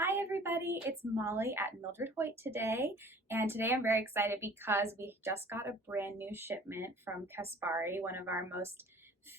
Hi everybody, it's Molly at Mildred Hoit today, and today I'm very excited because we just got a brand new shipment from Caspari, one of our most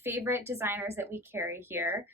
favorite designers that we carry here.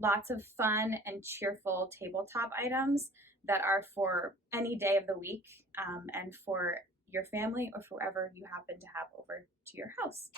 Lots of fun and cheerful tabletop items that are for any day of the week and for your family or for whoever you happen to have over to your house.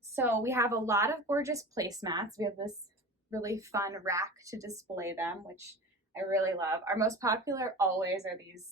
So we have a lot of gorgeous placemats. We have this really fun rack to display them, which I really love. Our most popular always are these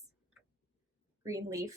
green leaf.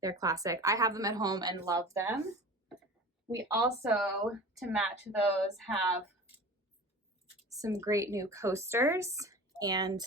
They're classic. I have them at home and love them. We also, to match those, have some great new coasters and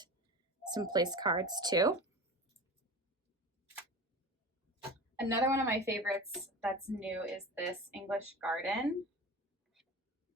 some place cards too. Another one of my favorites that's new is this English garden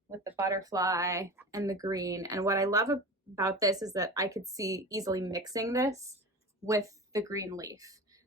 with the butterfly and the green. And what I love about this is that I could see easily mixing this with the green leaf.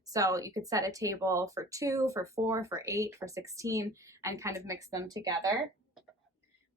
So you could set a table for 2, for 4, for 8, for 16, and kind of mix them together.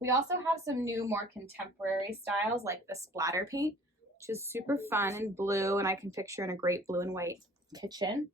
We also have some new, more contemporary styles like the splatter paint, which is super fun and blue, and I can picture in a great blue and white kitchen.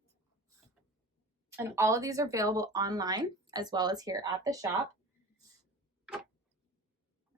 And all of these are available online as well as here at the shop.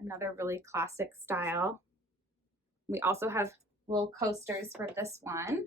Another really classic style. We also have little coasters for this one.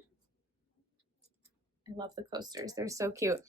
I love the coasters, they're so cute.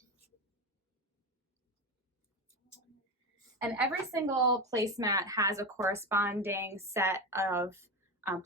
And every single placemat has a corresponding set of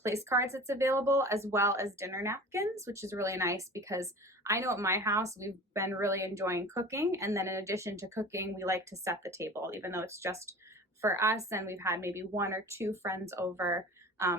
place cards that's available, as well as dinner napkins, which is really nice because I know at my house we've been really enjoying cooking, and then in addition to cooking, we like to set the table, even though it's just for us and we've had maybe 1 or 2 friends over.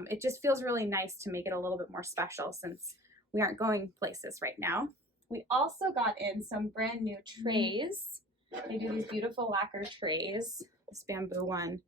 It just feels really nice to make it a little bit more special since we aren't going places right now. We also got in some brand new trays. They do these beautiful lacquer trays. This bamboo one, I'm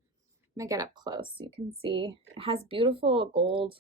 gonna get up close so you can see. It has beautiful gold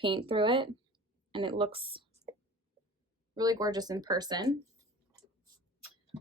paint through it, and it looks really gorgeous in person.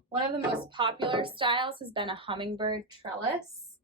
One of the most popular styles has been a hummingbird trellis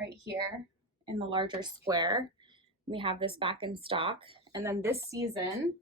right here in the larger square. We have this back in stock. And then this season,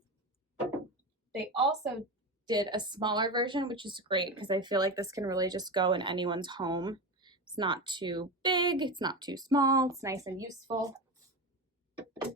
they also did a smaller version, which is great because I feel like this can really just go in anyone's home. It's not too big, it's not too small, it's nice and useful.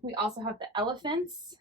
We also have the elephants,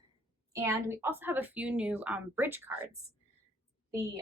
and we also have a few new bridge cards. The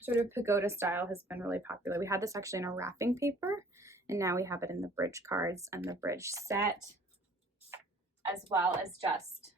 sort of pagoda style has been really popular. We had this actually in a wrapping paper, and now we have it in the bridge cards and the bridge set, as well as just,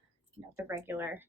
the regular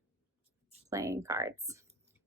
playing cards.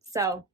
So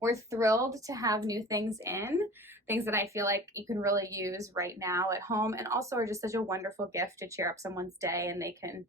we're thrilled to have new things that I feel like you can really use right now at home, and also are just such a wonderful gift to cheer up someone's day, and they can,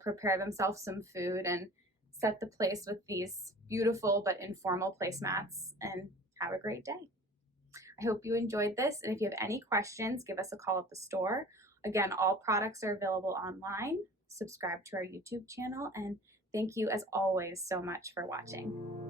prepare themselves some food and set the place with these beautiful but informal placemats and have a great day. I hope you enjoyed this, and if you have any questions, give us a call at the store. Again, all products are available online. Subscribe to our YouTube channel, and thank you as always so much for watching.